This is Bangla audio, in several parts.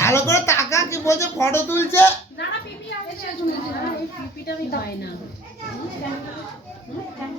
ভালো করে টাকা কি বলছে ফটো তুলছে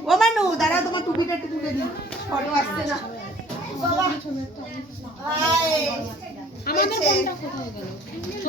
ও মানু দাঁড়া তোমার টুপিটা একটু তুলে দিই ফটো আসছে না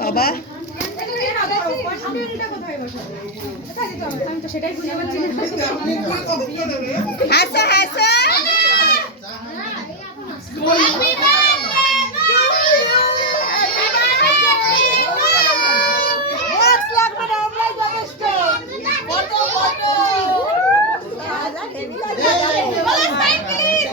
বাবা আমি তো সেটাই বুঝতে পারছি হাসো হাসো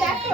দেখো